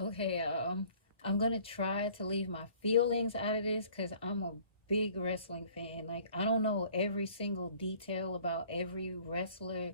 Okay, I'm gonna try to leave my feelings out of this because I'm a big wrestling fan. Like, I don't know every single detail about every wrestler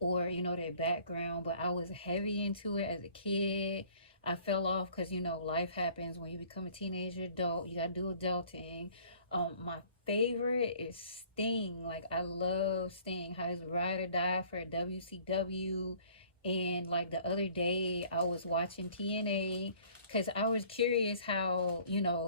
or, their background, but I was heavy into it as a kid. I fell off because, life happens when you become a teenager, adult. You gotta do adulting. My favorite is Sting. Like, I love Sting. How he's ride or die for WCW. And like the other day, I was watching TNA because I was curious how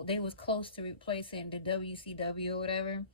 they was close to replacing the WCW or whatever.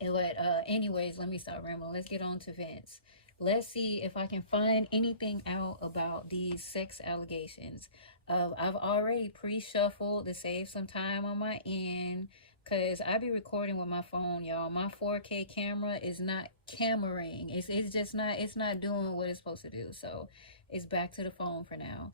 But anyways, let me stop rambling. Let's get on to Vince. Let's see if I can find anything out about these sex allegations. I've already pre-shuffled to save some time on my end because I be recording with my phone, y'all. My 4K camera is not cameraing. It's just not. It's not doing what it's supposed to do. So it's back to the phone for now.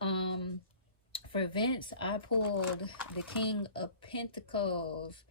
Um, for Vince, I pulled the King of Pentacles,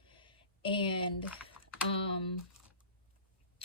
and um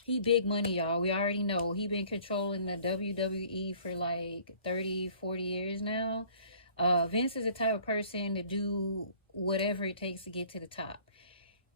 he big money, y'all. We already know he been controlling the WWE for like 30, 40 years now. Vince is the type of person to do whatever it takes to get to the top.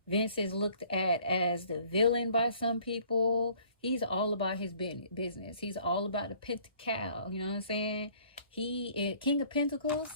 Vince is looked at as the villain by some people. He's all about his business. He's all about the pentacle. You know what I'm saying? He is King of Pentacles.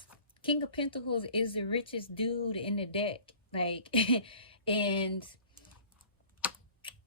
King of Pentacles is the richest dude in the deck. Like, and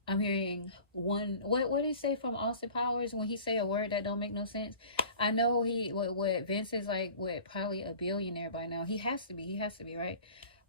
I'm hearing one. What did he say from Austin Powers when he say a word that don't make no sense? I know what Vince is like. What, probably a billionaire by now. He has to be. He has to be, right.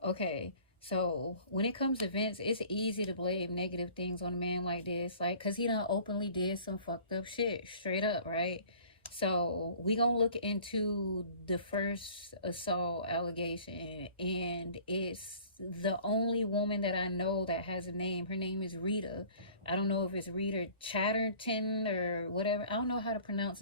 Okay. So when it comes to Vince, it's easy to blame negative things on a man like this, like, cause he done openly did some fucked up shit, straight up, right? So we gonna look into the first assault allegation, and it's the only woman that I know that has a name. Her name is Rita. I don't know if it's Rita Chatterton or whatever. I don't know how to pronounce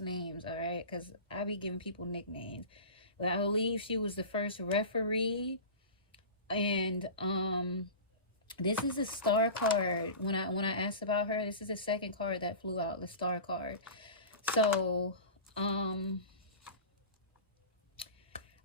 names, all right, because I be giving people nicknames. But I believe she was the first referee, and this is a star card. When I asked about her, this is the second card that flew out, the star card. So um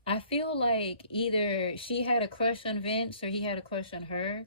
I feel like either she had a crush on Vince or he had a crush on her.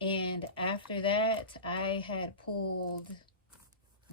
And after that, I had pulled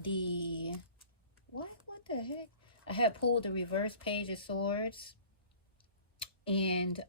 the what the heck? I had pulled the reverse page of swords. And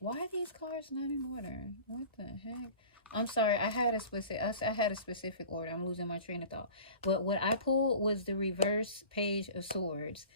why are these cards not in order? What the heck? I'm sorry. I had a specific order. I'm losing my train of thought. But what I pulled was the reverse page of swords.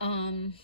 Um,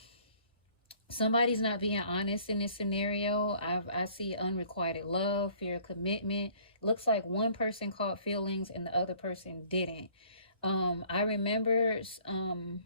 Somebody's not being honest in this scenario. I see unrequited love, fear of commitment. Looks like one person caught feelings and the other person didn't. I remember um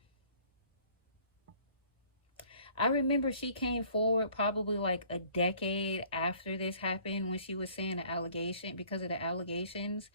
I remember she came forward probably like a decade after this happened when she was saying the allegation because of the allegations.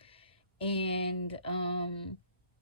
And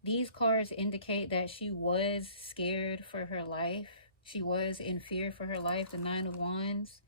these cards indicate that she was scared for her life. She was in fear for her life. The Nine of Wands.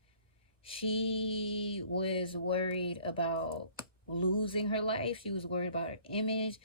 She was worried about losing her life. She was worried about her image.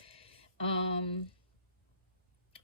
Um,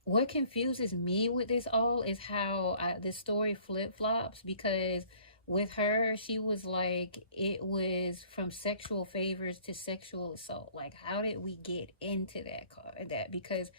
what confuses me with this all is how the story flip flops, because with her, she was like, it was from sexual favors to sexual assault. Like, how did we get into that card? That because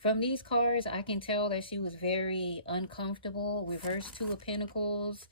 from these cards, I can tell that she was very uncomfortable. Reverse Two of Pentacles.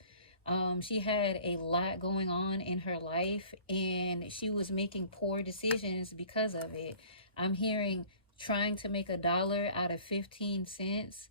She had a lot going on in her life, and she was making poor decisions because of it. I'm hearing trying to make $1 out of 15 cents.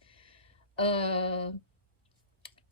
Uh,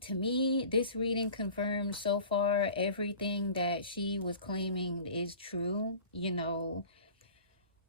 to me, this reading confirms so far everything that she was claiming is true.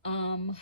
Um,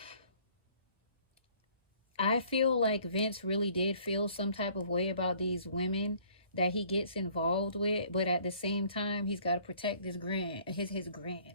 I feel like Vince really did feel some type of way about these women that he gets involved with, but at the same time, he's got to protect his grand.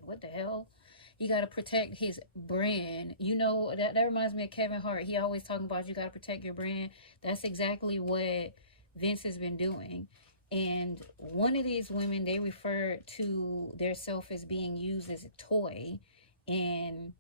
What the hell? He got to protect his brand. That reminds me of Kevin Hart. He always talking about you got to protect your brand. That's exactly what Vince has been doing. And one of these women, they refer to their self as being used as a toy, and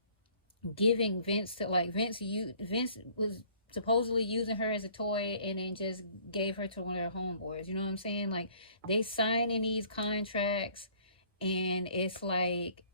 giving Vince to, like, Vince was supposedly using her as a toy and then just gave her to one of their homeboys. You know what I'm saying? Like, they sign in these contracts, and it's like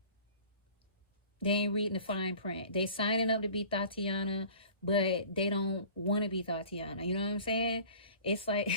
they ain't reading the fine print. They signing up to be Tatiana, but they don't want to be Tatiana. You know what I'm saying? It's like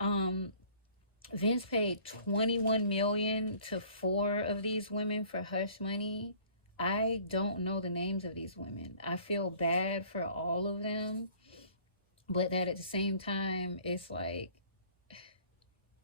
um Vince paid 21 million to four of these women for hush money. I don't know the names of these women. I feel bad for all of them, but that at the same time, it's like,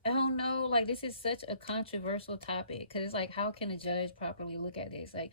I don't know. Like, this is such a controversial topic, because it's like, how can a judge properly look at this? Like,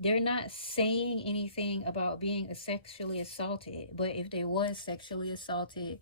they're not saying anything about being sexually assaulted, but if they was sexually assaulted,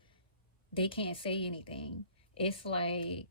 they can't say anything. It's like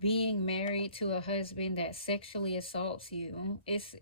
being married to a husband that sexually assaults you. It's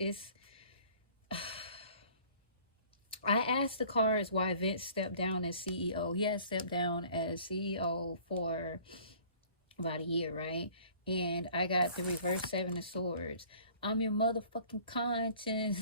I asked the cards why Vince stepped down as CEO. He has stepped down as CEO for about a year, right? And I got the reverse seven of swords. I'm your motherfucking conscience.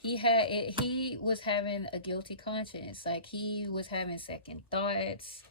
He was having a guilty conscience. Like, he was having second thoughts,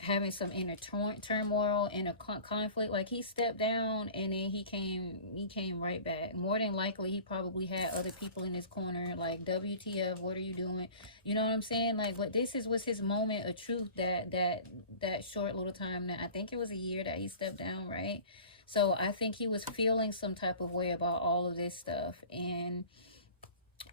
having some inner turmoil and a conflict. Like, he stepped down and then he came right back. More than likely, he probably had other people in his corner, like, WTF, what are you doing? You know what I'm saying? Like, but this was his moment of truth, that short little time, that I think it was a year that he stepped down, right? So I think he was feeling some type of way about all of this stuff, and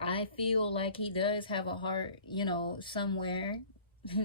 I feel like he does have a heart, somewhere.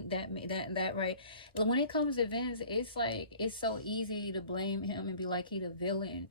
that right. When it comes to Vince, it's like, it's so easy to blame him and be like he the villain.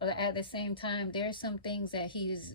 But at the same time, there's some good things that he's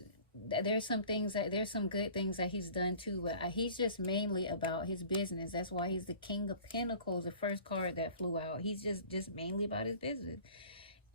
done too, but he's just mainly about his business. That's why he's the King of Pentacles, the first card that flew out. He's just mainly about his business.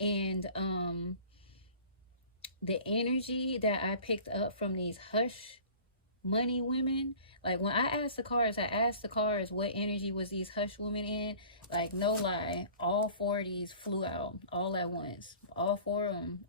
And the energy that I picked up from these hush money women, like, when I asked the cards what energy was these hush women in. Like, no lie, all four of these flew out all at once. All four of them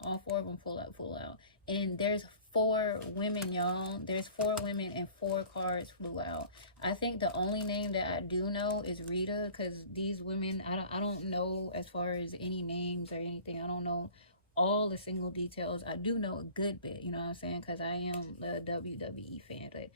flew out. And there's four women, y'all. There's four women and four cards flew out. I think the only name that I do know is Rita, because these women, I don't know as far as any names or anything. I don't know all the single details. I do know a good bit, you know what I'm saying, because I am a WWE fan. But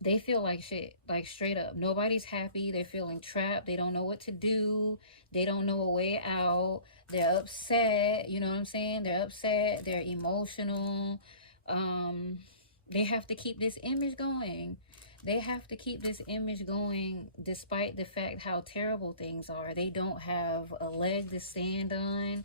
they feel like shit, like, straight up. Nobody's happy. They're feeling trapped. They don't know what to do. They don't know a way out. They're upset. You know what I'm saying? They're upset. They're emotional. They have to keep this image going. They have to keep this image going despite the fact how terrible things are. They don't have a leg to stand on.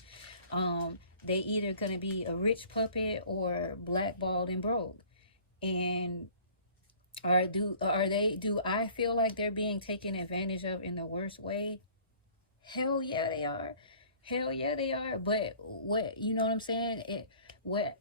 They either gonna be a rich puppet or blackballed and broke. And do I feel like they're being taken advantage of in the worst way? Hell yeah, they are. Hell yeah, they are. But what, you know what I'm saying? What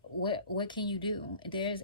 can you do? There's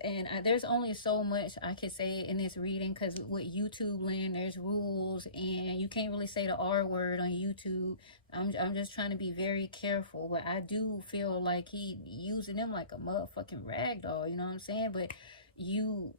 only so much I could say in this reading, because with YouTube land, there's rules, and you can't really say the R word on YouTube. I'm just trying to be very careful, but I do feel like he using them like a motherfucking rag doll. You know what I'm saying? But you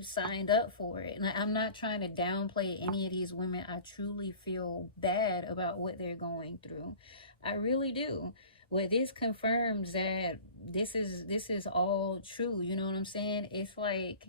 signed up for it. And I'm not trying to downplay any of these women. I truly feel bad about what they're going through. I really do. Well, this confirms that this is all true. You know what I'm saying? It's like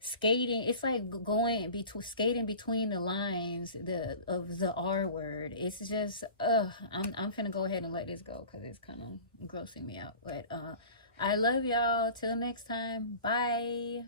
skating. It's like skating between the lines of the R word. It's just I'm finna go ahead and let this go, because it's kind of grossing me out. But I love y'all. Till next time. Bye.